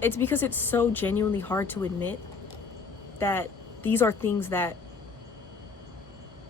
It's because it's so genuinely hard to admit that these are things that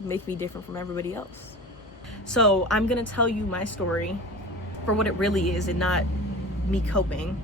make me different from everybody else. So I'm gonna tell you my story for what it really is and not me coping.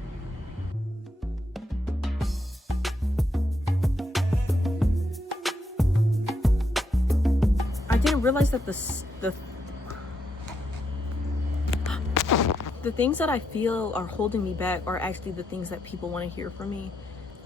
I didn't realize that the things that I feel are holding me back are actually the things that people want to hear from me.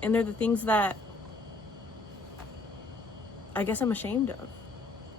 And they're the things that I guess I'm ashamed of.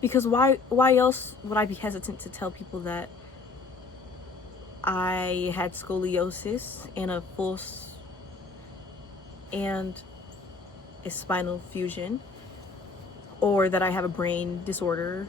Because why else would I be hesitant to tell people that I had scoliosis and a spinal fusion, or that I have a brain disorder,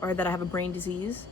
or that I have a brain disease?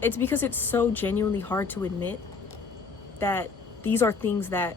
It's because it's so genuinely hard to admit that these are things that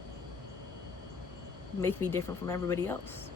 make me different from everybody else.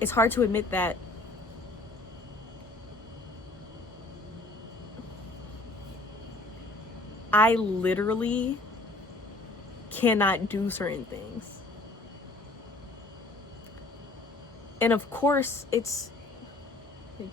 It's hard to admit that I literally cannot do certain things. And of course thank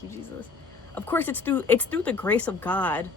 you, Jesus. Of course it's through the grace of God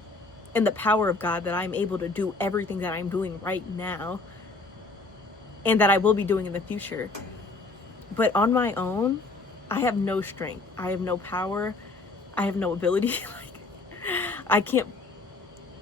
and the power of God that I'm able to do everything that I'm doing right now and that I will be doing in the future. But on my own, I have no strength. I have no power. I have no ability. I can't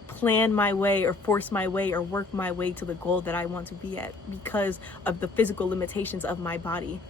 plan my way or force my way or work my way to the goal that I want to be at because of the physical limitations of my body.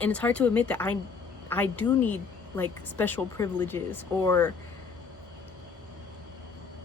And it's hard to admit that I do need special privileges, or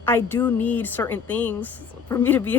I do need certain things for me to be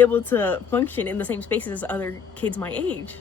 able to function in the same spaces as other kids my age.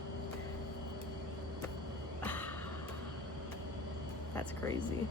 That's crazy.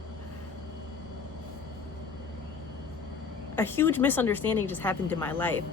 A huge misunderstanding just happened in my life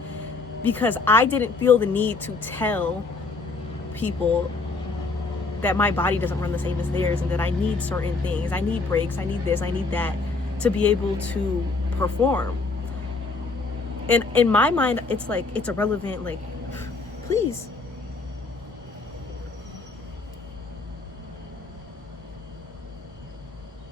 because I didn't feel the need to tell people that my body doesn't run the same as theirs and that I need certain things. I need breaks, I need this, I need that to be able to perform. And in my mind, it's irrelevant, please.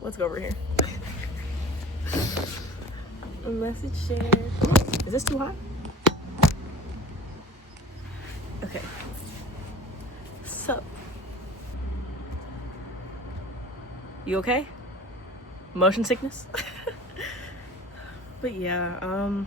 Let's go over here. A message shared. Is this too hot? Okay. So, you okay? Motion sickness? But yeah,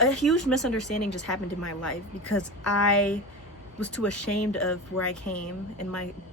a huge misunderstanding just happened in my life because I was too ashamed of where I came and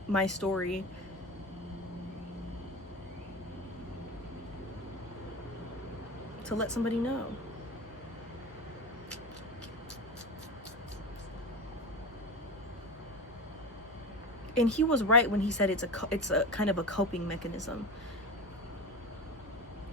my story to let somebody know. And he was right when he said it's a kind of a coping mechanism.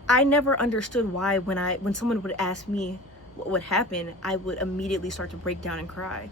I never understood why when someone would ask me what would happen, I would immediately start to break down and cry.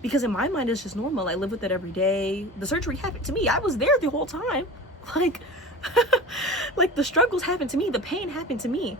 Because in my mind, it's just normal. I live with it every day. The surgery happened to me. I was there the whole time. The struggles happened to me. The pain happened to me.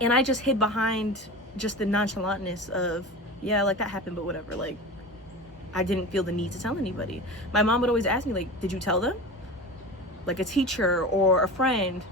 And I just hid behind just the nonchalantness of, yeah, that happened, but whatever. I didn't feel the need to tell anybody. My mom would always ask me, did you tell them? A teacher or a friend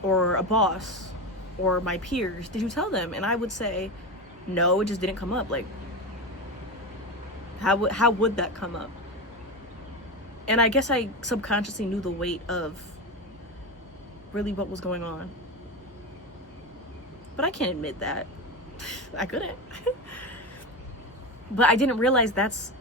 or a boss or my peers, did you tell them? And I would say, no, it just didn't come up. How would that come up? And I guess I subconsciously knew the weight of really what was going on. But I can't admit that. I couldn't. But I didn't realize that's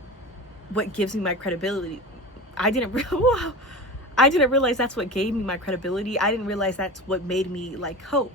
what gives me my credibility. I didn't realize that's what gave me my credibility. I didn't realize that's what made me Hope.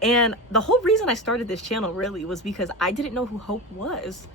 And the whole reason I started this channel really was because I didn't know who Hope was.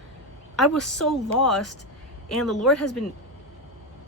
I was so lost, and the Lord has been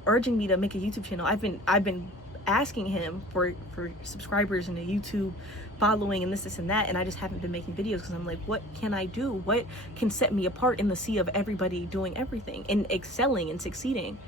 urging me to make a YouTube channel. I've been asking him for subscribers and a YouTube following and this and that, and I just haven't been making videos because I'm what can I do? What can set me apart in the sea of everybody doing everything and excelling and succeeding?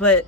But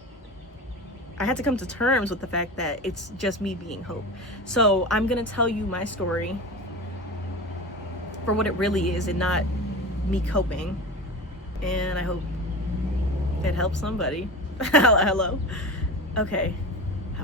I had to come to terms with the fact that it's just me being Hope. So I'm gonna tell you my story for what it really is and not me coping. And I hope it helps somebody. Hello. Okay,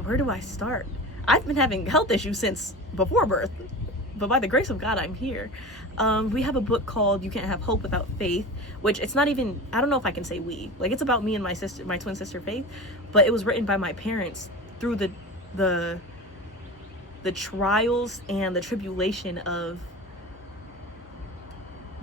where do I start? I've been having health issues since before birth, but by the grace of God, I'm here. We have a book called You Can't Have Hope Without Faith, which it's not even, I don't know if I can say we, like it's about me and my sister, my twin sister Faith, but it was written by my parents through the trials and the tribulation of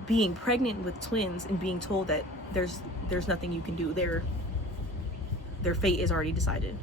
being pregnant with twins and being told that there's nothing you can do. Their fate is already decided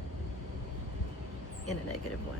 in a negative way.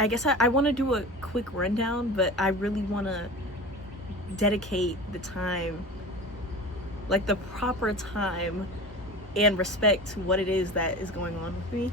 I guess I want to do a quick rundown, but I really want to dedicate the time, like the proper time and respect to what it is that is going on with me.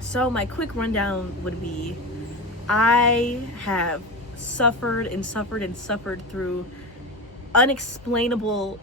So my quick rundown would be, I have suffered and suffered and suffered through unexplainable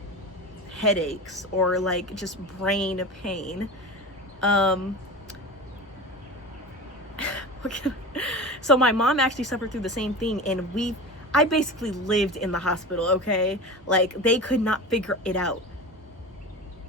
headaches or like just brain pain. So my mom actually suffered through the same thing, and I basically lived in the hospital, okay? Like, they could not figure it out.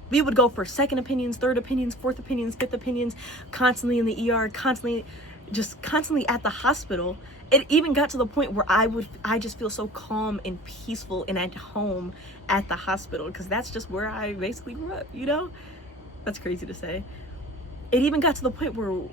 We would go for second opinions, third opinions, fourth opinions, fifth opinions, constantly in the ER, constantly at the hospital. It even got to the point where I just feel so calm and peaceful and at home at the hospital, because that's just where I basically grew up, you know? That's crazy to say. It even got to the point where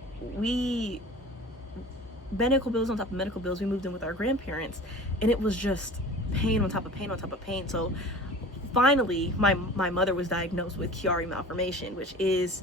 medical bills on top of medical bills, we moved in with our grandparents, and it was just pain on top of pain on top of pain. So finally, my mother was diagnosed with Chiari malformation, which is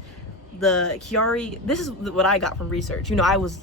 the Chiari. This is what I got from research. You know, I was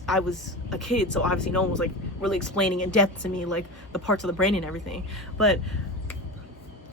a kid, so obviously no one was like really explaining in depth to me like the parts of the brain and everything. But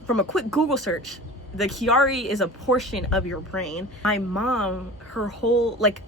from a quick Google search, the Chiari is a portion of your brain. My mom, her whole, like,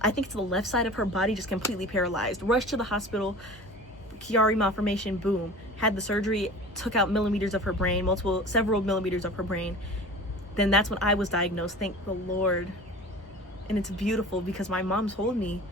I think it's the left side of her body just completely paralyzed. Rushed to the hospital, Chiari malformation, boom. Had the surgery, took out millimeters of her brain, several millimeters of her brain. Then that's when I was diagnosed, thank the Lord. And it's beautiful because my mom told me,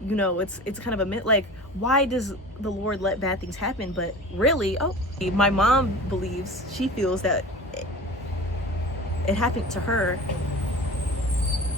you know, it's kind of a myth, like, why does the Lord let bad things happen? But really, my mom believes, she feels that it happened to her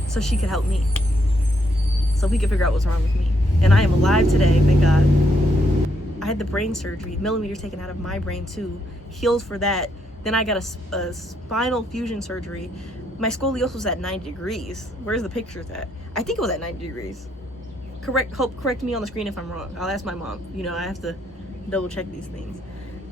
so she could help me, so we could figure out what's wrong with me. And I am alive today, thank God. I had the brain surgery, millimeters taken out of my brain too, healed for that. Then I got a spinal fusion surgery. My scoliosis was at 90 degrees. Where's the pictures at? I think it was at 90 degrees. Correct me on the screen if I'm wrong. I'll ask my mom. You know, I have to double check these things.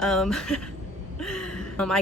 I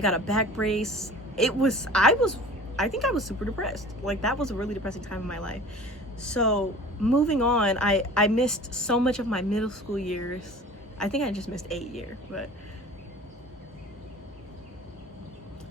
got a back brace. I think I was super depressed. Like, that was a really depressing time in my life. So moving on, I missed so much of my middle school years. I think I just missed 8 years, but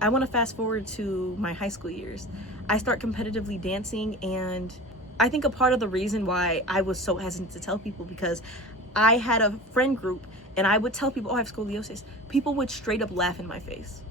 I want to fast forward to my high school years. I start competitively dancing, and I think a part of the reason why I was so hesitant to tell people, because I had a friend group and I would tell people, oh, I have scoliosis. People would straight up laugh in my face.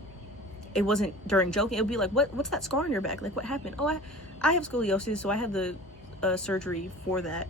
It wasn't during joking. It would be like, what's that scar on your back? Like, what happened? Oh, I have scoliosis, so I had the surgery for that.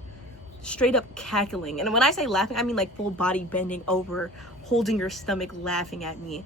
Straight up cackling. And when I say laughing, I mean like full body bending over, holding your stomach, laughing at me.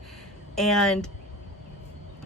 And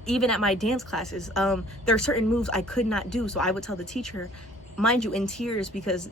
even at my dance classes, there are certain moves I could not do. So I would tell the teacher, mind you, in tears, because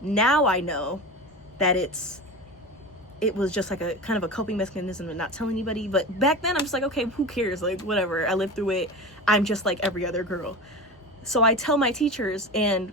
now I know that it was just like a kind of a coping mechanism and not tell anybody. But back then I'm just like, okay, who cares? Like, whatever, I lived through it. I'm just like every other girl. So I tell my teachers, and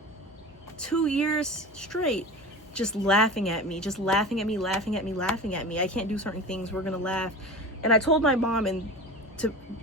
2 years straight, just laughing at me, laughing at me. I can't do certain things, we're gonna laugh. And I told my mom, and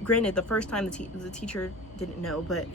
granted, the first time the teacher didn't know, but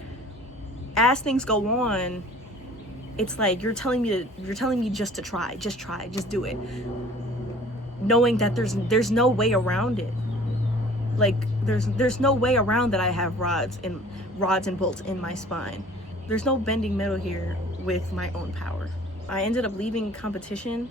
as things go on, it's like you're telling me just to try, just do it, knowing that there's no way around it. Like, there's no way around that I have rods and bolts in my spine. There's no bending middle here with my own power. I ended up leaving competition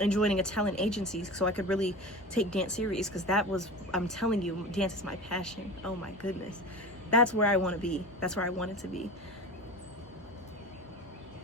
and joining a talent agency so I could really take dance serious, because that was, I'm telling you, dance is my passion. Oh my goodness. That's where I want to be. That's where I wanted to be.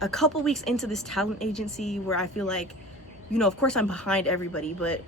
A couple weeks into this talent agency where I feel like, you know, of course I'm behind everybody, but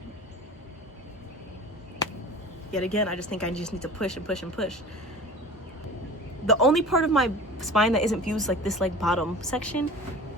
yet again, I just think I just need to push and push and push. The only part of my spine that isn't fused, like this like bottom section,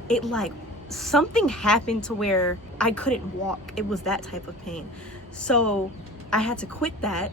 it like something happened to where I couldn't walk. It was that type of pain. So I had to quit that.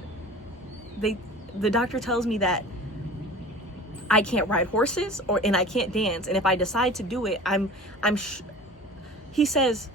The doctor tells me that I can't ride horses and I can't dance. And if I decide to do it, he says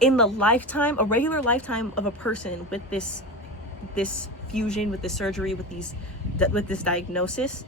in the lifetime, a regular lifetime of a person with this fusion, with this surgery, with this diagnosis,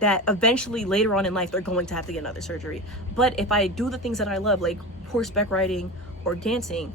that eventually later on in life they're going to have to get another surgery. But if I do the things that I love, like horseback riding or dancing,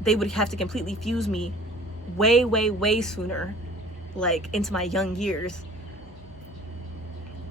they would have to completely fuse me way sooner, like into my young years.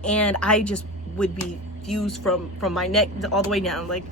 And I just would be fused from my neck all the way down, like,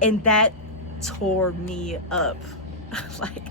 and that tore me up. Like,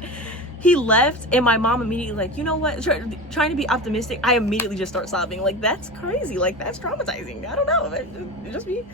he left and my mom immediately, like, you know what, trying to be optimistic, I immediately just start sobbing. Like, that's crazy, like, that's traumatizing. I don't know, it just me.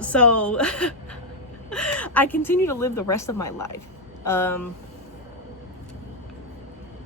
So I continue to live the rest of my life, and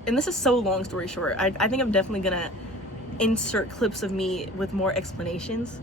this is so long story short. I think I'm definitely gonna insert clips of me with more explanations,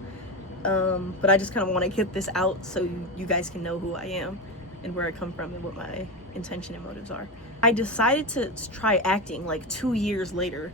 but I just kind of want to get this out so you guys can know who I am and where I come from and what my intention and motives are. I decided to try acting like 2 years later,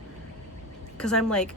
because I'm like,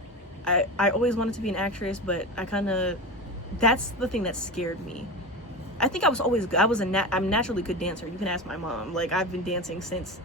I always wanted to be an actress, but that's the thing that scared me. I think I'm naturally good dancer. You can ask my mom. Like, I've been dancing since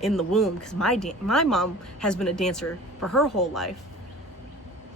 in the womb, because my mom has been a dancer for her whole life.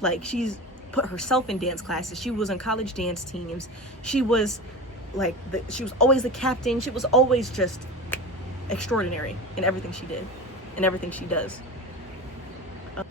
Like, she's put herself in dance classes. She was in college dance teams. She was like she was always the captain. She was always just extraordinary in everything she did and everything she does.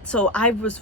So I was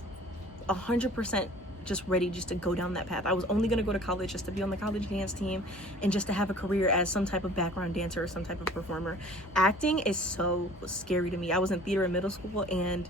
100% just ready just to go down that path. I was only going to go to college just to be on the college dance team and just to have a career as some type of background dancer or some type of performer. Acting is so scary to me. I was in theater in middle school, and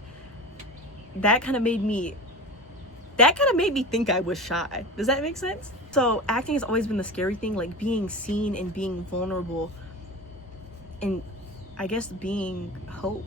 that kind of made me think I was shy. Does that make sense? So acting has always been the scary thing, like being seen and being vulnerable, and I guess being hope.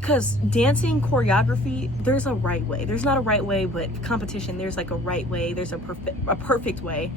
Because dancing, choreography, there's a right way. There's not a right way, but competition, there's like a right way. There's a perfect way.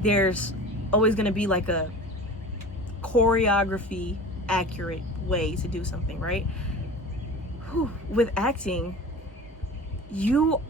There's always going to be like a choreography accurate way to do something, right? Whew. With acting,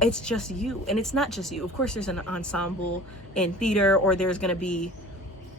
it's just you, and it's not just you. Of course there's an ensemble in theater, or there's going to be,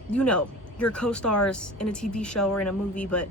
you know, your co-stars in a TV show or in a movie, but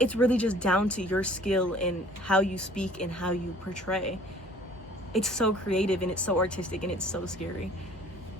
it's really just down to your skill and how you speak and how you portray. It's so creative and it's so artistic and it's so scary.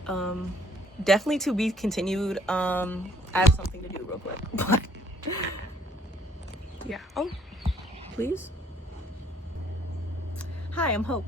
Definitely to be continued. I have something to do real quick, but yeah. Oh, please. Hi, I'm Hope.